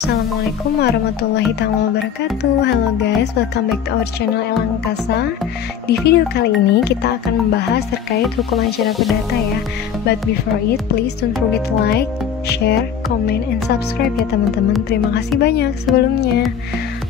Assalamualaikum warahmatullahi wabarakatuh. Halo guys, welcome back to our channel Elangkasa. Di video kali ini kita akan membahas terkait hukum acara perdata ya. But before it, please don't forget to like, share, comment, and subscribe ya teman-teman. Terima kasih banyak sebelumnya.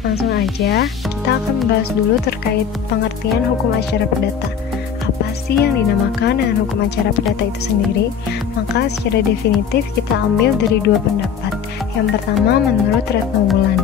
Langsung aja, kita akan membahas dulu terkait pengertian hukum acara perdata. Apa sih yang dinamakan dengan hukum acara perdata itu sendiri? Maka secara definitif kita ambil dari dua pendapat. Yang pertama menurut Retno Wulan.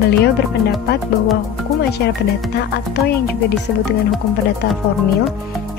Beliau berpendapat bahwa hukum acara perdata atau yang juga disebut dengan hukum perdata formil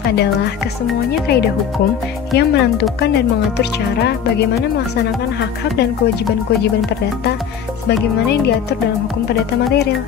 adalah kesemuanya kaidah hukum yang menentukan dan mengatur cara bagaimana melaksanakan hak-hak dan kewajiban-kewajiban perdata sebagaimana yang diatur dalam hukum perdata material.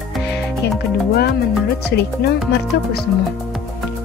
Yang kedua menurut Sudikno Martokusumo.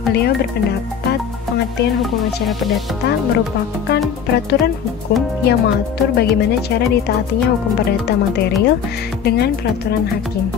Beliau berpendapat pengertian hukum acara perdata merupakan peraturan hukum yang mengatur bagaimana cara ditaatinya hukum perdata material dengan peraturan hakim.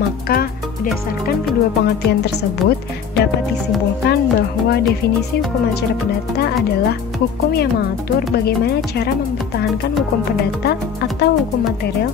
Maka, berdasarkan kedua pengertian tersebut, dapat disimpulkan bahwa definisi hukum acara perdata adalah hukum yang mengatur bagaimana cara mempertahankan hukum perdata atau hukum material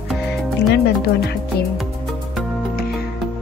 dengan bantuan hakim.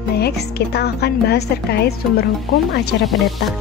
Next, kita akan bahas terkait sumber hukum acara perdata.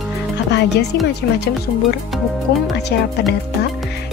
Apa aja sih macam-macam sumber hukum acara perdata?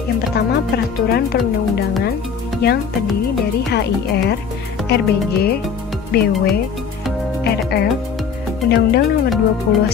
Yang pertama, peraturan perundang-undangan yang terdiri dari HIR, RBG, BW, RF, Undang-Undang Nomor 20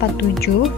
1947,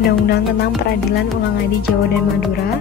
Undang-Undang tentang Peradilan Ulang Adi Jawa dan Madura,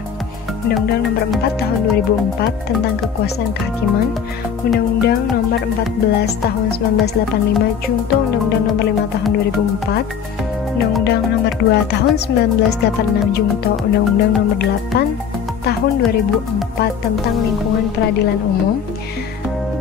Undang-Undang Nomor 4 Tahun 2004 tentang Kekuasaan Kehakiman, Undang-Undang Nomor 14 Tahun 1985 Junto Undang-Undang Nomor 5 Tahun 2004, Undang-Undang Nomor 2 Tahun 1986 Junto Undang-Undang Nomor 8 Tahun 2004 tentang Lingkungan Peradilan Umum,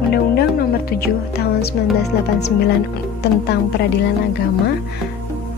Undang-Undang Nomor 7 Tahun 1989 tentang Peradilan Agama,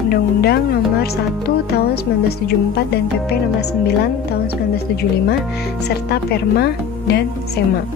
Undang-Undang Nomor 1 Tahun 1974 dan PP Nomor 9 Tahun 1975 serta Perma dan SEMA.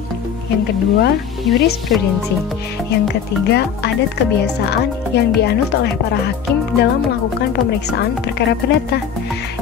Yang kedua, jurisprudensi. Yang ketiga, adat kebiasaan yang dianut oleh para hakim dalam melakukan pemeriksaan perkara perdata.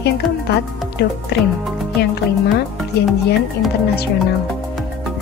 Yang keempat, doktrin. Yang kelima, perjanjian internasional.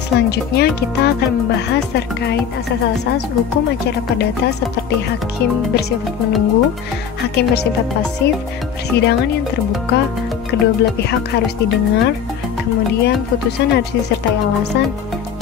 Selanjutnya kita akan membahas terkait asas-asas hukum acara perdata seperti hakim bersifat menunggu, hakim bersifat pasif, persidangan yang terbuka, kedua belah pihak harus didengar, kemudian putusan harus disertai alasan,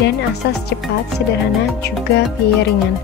dan asas cepat, sederhana, juga biaya ringan.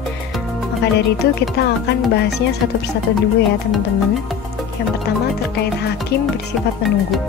Maka dari itu kita akan bahasnya satu persatu dulu ya teman-teman. Yang pertama terkait hakim bersifat menunggu.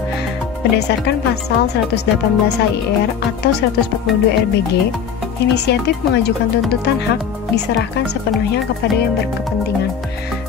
Berdasarkan pasal 118 HIR atau 142 RBG, inisiatif mengajukan tuntutan hak diserahkan sepenuhnya kepada yang berkepentingan.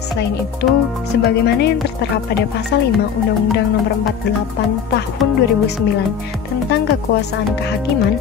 Selain itu, sebagaimana yang tertera pada pasal 5 Undang-Undang Nomor 48 Tahun 2009 tentang Kekuasaan Kehakiman,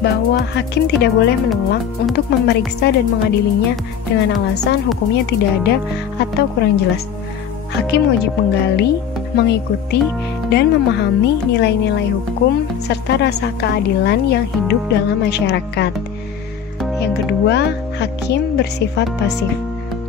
bahwa hakim tidak boleh menolak untuk memeriksa dan mengadilinya dengan alasan hukumnya tidak ada atau kurang jelas. Hakim wajib menggali, mengikuti, dan memahami nilai-nilai hukum serta rasa keadilan yang hidup dalam masyarakat. Yang kedua, hakim bersifat pasif.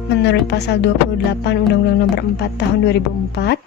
Menurut pasal 28 Undang-Undang Nomor 4 Tahun 2004,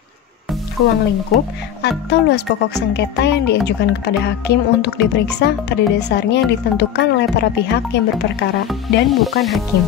ruang lingkup atau luas pokok sengketa yang diajukan kepada hakim untuk diperiksa pada dasarnya ditentukan oleh para pihak yang berperkara dan bukan hakim.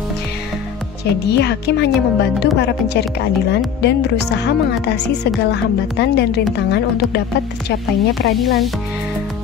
Jadi, hakim hanya membantu para pencari keadilan dan berusaha mengatasi segala hambatan dan rintangan untuk dapat tercapainya peradilan.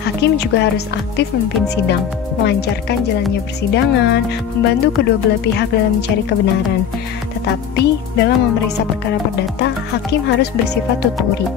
Hakim juga harus aktif memimpin sidang, melancarkan jalannya persidangan, membantu kedua belah pihak dalam mencari kebenaran. Tetapi, dalam memeriksa perkara perdata, hakim harus bersifat tuturi,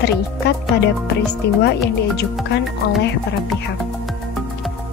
terikat pada peristiwa yang diajukan oleh para pihak.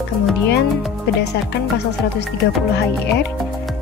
Kemudian, berdasarkan pasal 130 HIR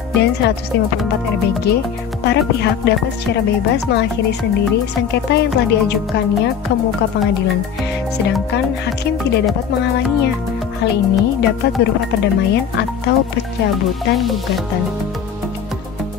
dan 154 RBG, para pihak dapat secara bebas mengakhiri sendiri sengketa yang telah diajukannya ke muka pengadilan, sedangkan hakim tidak dapat menghalanginya. Hal ini dapat berupa perdamaian atau pencabutan gugatan.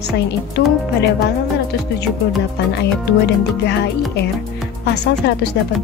Selain itu, pada pasal 178 ayat 2 dan 3 HIR, pasal 189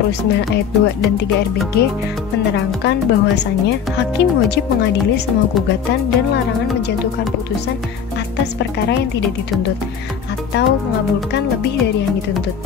ayat 2 dan 3 RBG menerangkan bahwasannya hakim wajib mengadili semua gugatan dan larangan menjatuhkan putusan atas perkara yang tidak dituntut atau mengabulkan lebih dari yang dituntut.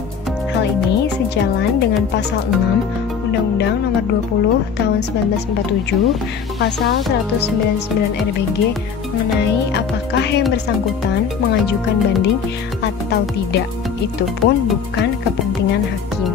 Hal ini sejalan dengan pasal 6 Undang-Undang Nomor 20 Tahun 1947 Pasal 199 RBG mengenai apakah yang bersangkutan mengajukan banding atau tidak. Itu pun bukan kepentingan hakim.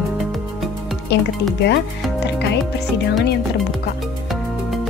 Yang ketiga, terkait persidangan yang terbuka.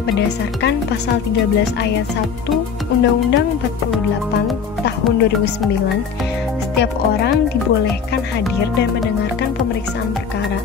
Berdasarkan pasal 13 ayat 1 Undang-Undang 48 tahun 2009, setiap orang dibolehkan hadir dan mendengarkan pemeriksaan perkara,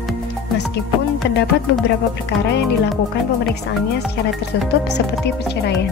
meskipun terdapat beberapa perkara yang dilakukan pemeriksaannya secara tertutup seperti perceraian.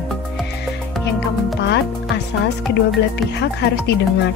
Yang keempat, asas kedua belah pihak harus didengar,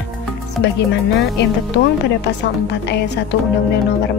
sebagaimana yang tertuang pada pasal 4 ayat 1 Undang-Undang Nomor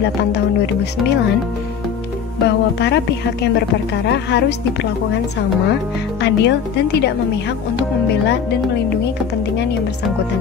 48 tahun 2009, bahwa para pihak yang berperkara harus diperlakukan sama, adil, dan tidak memihak untuk membela dan melindungi kepentingan yang bersangkutan.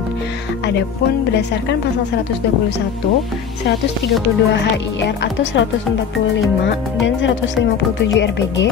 Adapun berdasarkan pasal 121, 132 HIR atau 145 dan 157 RBG,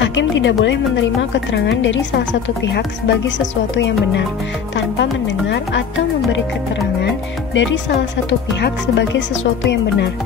hakim tidak boleh menerima keterangan dari salah satu pihak sebagai sesuatu yang benar, tanpa mendengar atau memberi keterangan dari salah satu pihak sebagai sesuatu yang benar,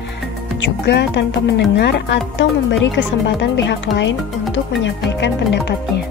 juga tanpa mendengar atau memberi kesempatan pihak lain untuk menyampaikan pendapatnya.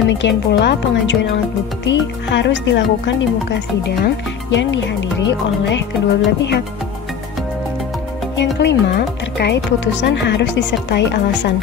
Demikian pula pengajuan alat bukti harus dilakukan di muka sidang yang dihadiri oleh kedua belah pihak. Yang kelima, terkait putusan harus disertai alasan.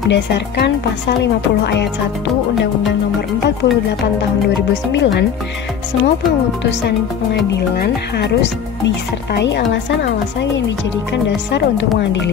Berdasarkan pasal 50 ayat 1 Undang-Undang Nomor 48 tahun 2009, semua putusan pengadilan harus disertai alasan-alasan yang dijadikan dasar untuk mengadili.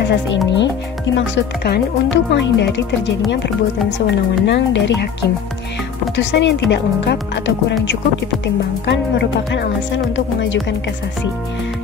Asas ini dimaksudkan untuk menghindari terjadinya perbuatan sewenang-wenang dari hakim. Putusan yang tidak lengkap atau kurang cukup dipertimbangkan merupakan alasan untuk mengajukan kasasi,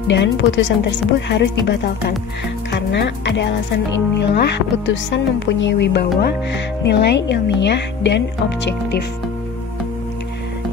dan putusan tersebut harus dibatalkan. Karena ada alasan inilah putusan mempunyai wibawa, nilai ilmiah, dan objektif.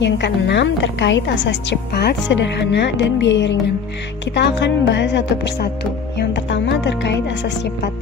Yang keenam, terkait asas cepat, sederhana, dan biaya ringan. Kita akan membahas satu persatu. Yang pertama, terkait asas cepat.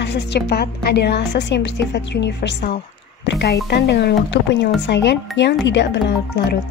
Asas cepat adalah asas yang bersifat universal, berkaitan dengan waktu penyelesaian yang tidak berlarut-larut.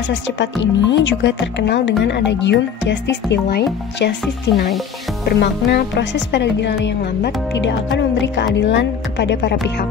Asas cepat ini juga terkenal dengan adagium justice delayed, justice denied, bermakna proses peradilan yang lambat tidak akan memberi keadilan kepada para pihak.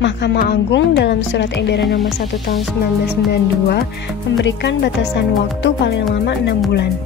Mahkamah Agung dalam Surat Edaran Nomor 1 Tahun 1992 memberikan batasan waktu paling lama 6 bulan.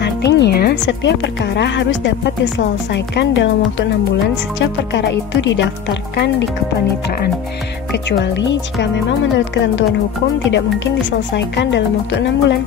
Artinya, setiap perkara harus dapat diselesaikan dalam waktu 6 bulan sejak perkara itu didaftarkan di kepanitraan, kecuali jika memang menurut ketentuan hukum tidak mungkin diselesaikan dalam waktu 6 bulan.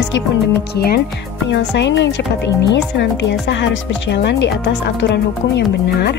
Meskipun demikian, penyelesaian yang cepat ini senantiasa harus berjalan di atas aturan hukum yang benar,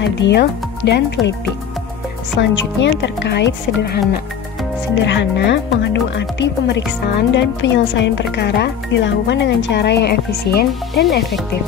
adil, dan teliti. Selanjutnya terkait sederhana. Sederhana mengandung arti pemeriksaan dan penyelesaian perkara dilakukan dengan cara yang efisien dan efektif.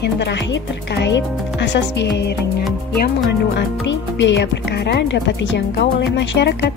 Yang terakhir terkait asas biaya ringan yang mengandung arti biaya perkara dapat dijangkau oleh masyarakat.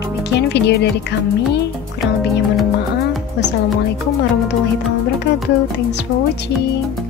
Demikian video dari kami, kurang lebihnya mohon maaf. Wassalamualaikum warahmatullahi wabarakatuh. Thanks for watching.